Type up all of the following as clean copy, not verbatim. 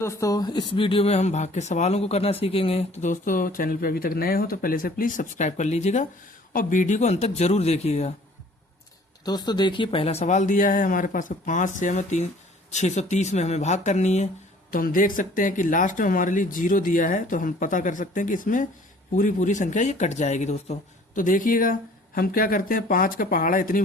दोस्तों इस वीडियो में हम भाग के सवालों को करना सीखेंगे। तो दोस्तों चैनल पे अभी तक नए हो तो पहले से प्लीज़ सब्सक्राइब कर लीजिएगा और वीडियो को अंत तक जरूर देखिएगा। तो दोस्तों देखिए, पहला सवाल दिया है हमारे पास 5 से हमें 630 में हमें भाग करनी है। तो हम देख सकते हैं कि लास्ट में हमारे लिए 0 दिया है, तो हम पता कर सकते हैं कि इसमें पूरी संख्या ये कट जाएगी। दोस्तों तो देखिएगा, हम क्या करते हैं, 5 का पहाड़ा इतनी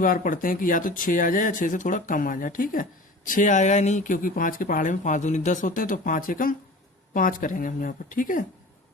बार पढ़ते हैं कि या तो 6 आ जाए या 6 से थोड़ा कम आ जाए। ठीक है, 6 आएगा नहीं क्योंकि 5 के पहाड़े में 5 दूनी 10 होते हैं, तो 5 एकम 5 करेंगे हम यहाँ पर। ठीक है,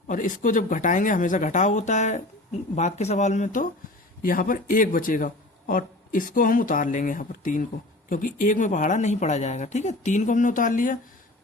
और इसको जब घटाएंगे, हमेशा घटाव होता है भाग के सवाल में, तो यहाँ पर 1 बचेगा और इसको हम उतार लेंगे यहाँ पर 3 को, क्योंकि 1 में पहाड़ा नहीं पढ़ा जाएगा। ठीक है, 3 को हमने उतार लिया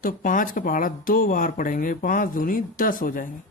तो 5 का पहाड़ा 2 बार पढ़ेंगे, 5 दूनी 10 हो जाएंगे।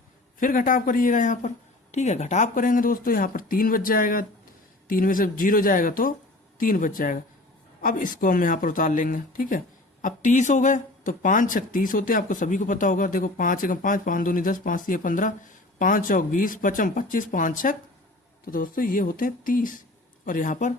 फिर घटाव करिएगा यहाँ पर। ठीक है, घटाव करेंगे दोस्तों, यहाँ पर 3 बच जाएगा, 3 में से 0 जाएगा तो 3 बच जाएगा। अब इसको हम यहाँ पर उतार लेंगे। ठीक है, अब 30 हो गए तो 5 छक 30 होते हैं, आपको सभी को पता होगा। देखो 5 एकम 5, 5 दूनी 10, 5 तिया 15, 5 चौक 20, 5 25, 5 छक, तो दोस्तों ये होते हैं 30। और यहाँ पर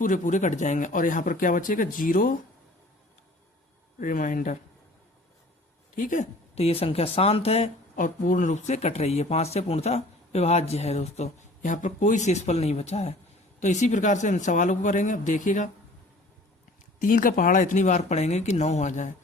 पूरे कट जाएंगे और यहाँ पर क्या बचेगा, 0 रिमाइंडर। ठीक है, तो ये संख्या शांत है और पूर्ण रूप से कट रही है, 5 से पूर्णतः विभाज्य है। दोस्तों यहाँ पर कोई शेषफल नहीं बचा है। तो इसी प्रकार से इन सवालों को करेंगे। अब देखिएगा, 3 का पहाड़ा इतनी बार पढ़ेंगे कि 9 आ जाए,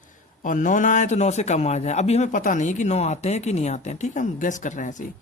और 9 ना आए तो 9 से कम आ जाए। अभी हमें पता नहीं कि 9 आते हैं कि नहीं आते हैं। ठीक है, हम गेस कर रहे हैं ऐसे ही।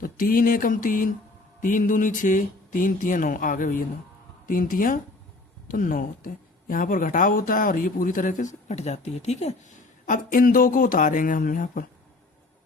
तो 3 एकम 3, 3 दूनी 6, 3 तिया 9, आ गए भैया 9, 3 तिया तो 9 होते हैं। यहाँ पर घटाव होता है और ये पूरी तरह से कट जाती है। ठीक है, अब इन 2 को उतारेंगे हम यहाँ पर।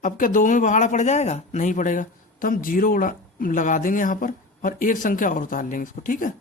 अब क्या 2 में पहाड़ा पड़ जाएगा? नहीं पड़ेगा, तो हम 0 लगा देंगे यहाँ पर और एक संख्या और उतार लेंगे इसको। ठीक है,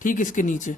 ठीक इसके नीचे।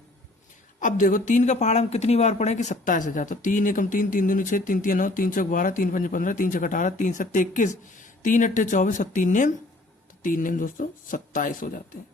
अब देखो 3 का पहाड़ा हम कितनी बार पढ़े कि 27 हो जाता। 3 एकम 3, 3 दूनी 6, 3 तिया 9, 3 चौक 12, 3 पंजे 15, 3 छक 18, 3 सत्ते 21, 3 अट्ठे 24 और 3 नेम, तो 3 नेम दोस्तों 27 हो जाते हैं।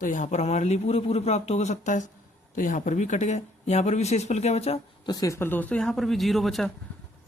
तो यहाँ पर हमारे लिए पूरे प्राप्त हो गए 27। तो यहाँ पर भी कट गए। यहाँ पर भी शेषफल क्या बचा? तो शेषफल दोस्तों यहाँ पर भी 0 बचा।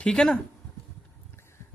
ठीक है ना।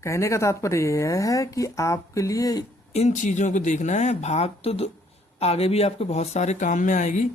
कहने का तात्पर्य यह है कि आपके लिए इन चीजों को देखना है। भाग तो आगे भी आपके बहुत सारे काम में आएगी।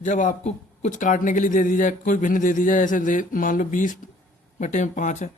जब आपको कुछ काटने के लिए दे दी जाए, कोई भिन्न दे दी जाए, ऐसे मान लो 20/5 है,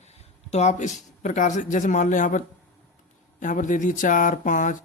तो आप इस प्रकार से, जैसे मान लो यहाँ पर दे दी 4 5,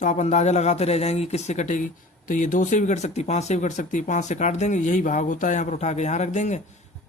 तो आप अंदाजा लगाते रह जाएंगे किससे कटेगी। तो ये 2 से भी कट सकती, 5 से भी कट सकती, 5 से काट देंगे, यही भाग होता है। यहाँ पर उठा के यहाँ रख देंगे,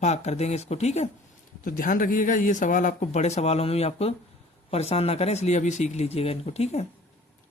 भाग कर देंगे इसको। ठीक है, तो ध्यान रखिएगा, ये सवाल आपको बड़े सवालों में भी आपको परेशान ना करें, इसलिए अभी सीख लीजिएगा इनको। ठीक है,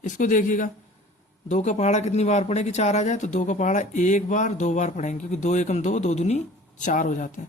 इसको देखिएगा, 2 का पहाड़ा कितनी बार पढ़े कि 4 आ जाए, तो 2 का पहाड़ा 1 बार 2 बार पढ़ेंगे, क्योंकि 2 एकम 2, 2 दूनी 4 हो जाते हैं।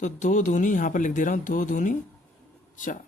तो 2 दूनी यहाँ पर लिख दे रहा हूँ, 2 दूनी 4।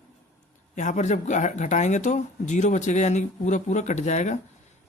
यहाँ पर जब घटाएंगे तो 0 बचेगा, यानी पूरा कट जाएगा।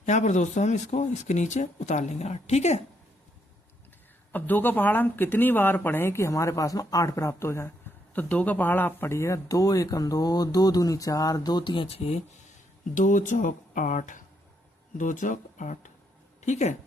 यहाँ पर दोस्तों हम इसको इसके नीचे उतार लेंगे 8। ठीक है, अब 2 का पहाड़ा हम कितनी बार पढ़ें कि हमारे पास में 8 प्राप्त हो जाए। तो 2 का पहाड़ा आप पढ़िएगा, 2 एकम 2, 2 दूनी 4, 2 तिया 6, 2 चौक 8, 2 चौक 8। ठीक है,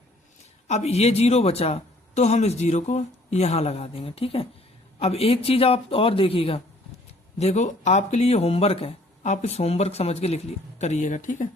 अब ये 0 बचा तो हम इस 0 को यहाँ लगा देंगे। ठीक है, अब एक चीज आप और देखिएगा, देखो आपके लिए होमवर्क है, आप इस होमवर्क समझ के लिख करिएगा। ठीक है,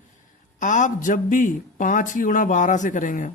आप जब भी 5 की गुणा 12 से करेंगे,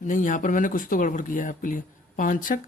नहीं यहाँ पर मैंने कुछ तो गड़बड़ किया है आपके लिए, 5 छक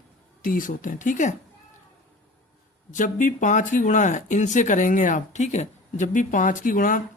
30 होते हैं। ठीक है, जब भी 5 की गुणा इनसे करेंगे आप, ठीक है, जब भी 5 की गुणा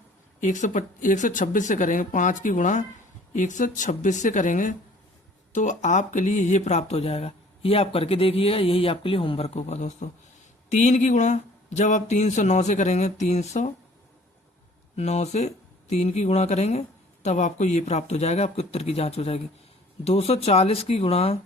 126 से करेंगे, 5 की गुणा 126 से करेंगे, तो आपके लिए ये प्राप्त हो जाएगा। ये आप करके देखिएगा, यही आपके लिए होमवर्क होगा दोस्तों। 3 की गुणा जब आप 309 से करेंगे, 309 से 3 की गुणा करेंगे, तब आपको ये प्राप्त हो जाएगा, आपके उत्तर की जांच हो जाएगी। 240 की गुणा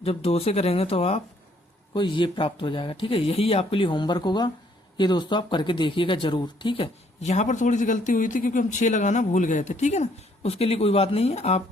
जब 2 से करेंगे तो आपको ये प्राप्त हो जाएगा। ठीक है, यही आपके लिए होमवर्क होगा। ये दोस्तों आप करके देखिएगा जरूर। ठीक है, यहाँ पर थोड़ी सी गलती हुई थी क्योंकि हम 6 लगाना भूल गए थे। ठीक है ना, उसके लिए कोई बात नहीं है, आप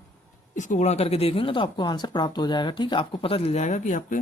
इसको गुणा करके देखेंगे तो आपको आंसर प्राप्त हो जाएगा। ठीक है, आपको पता चल जाएगा कि आपके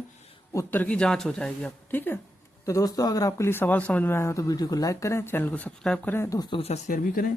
उत्तर की जांच हो जाएगी आपको। ठीक है, तो दोस्तों अगर आपके लिए सवाल समझ में आया हो तो वीडियो को लाइक करें, चैनल को सब्सक्राइब करें, दोस्तों के साथ शेयर भी करें।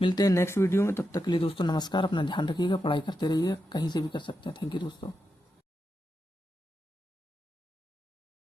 मिलते हैं नेक्स्ट वीडियो में, तब तक के लिए दोस्तों नमस्कार। अपना ध्यान रखिएगा, पढ़ाई करते रहिएगा, कहीं से भी कर सकते हैं। थैंक यू दोस्तों।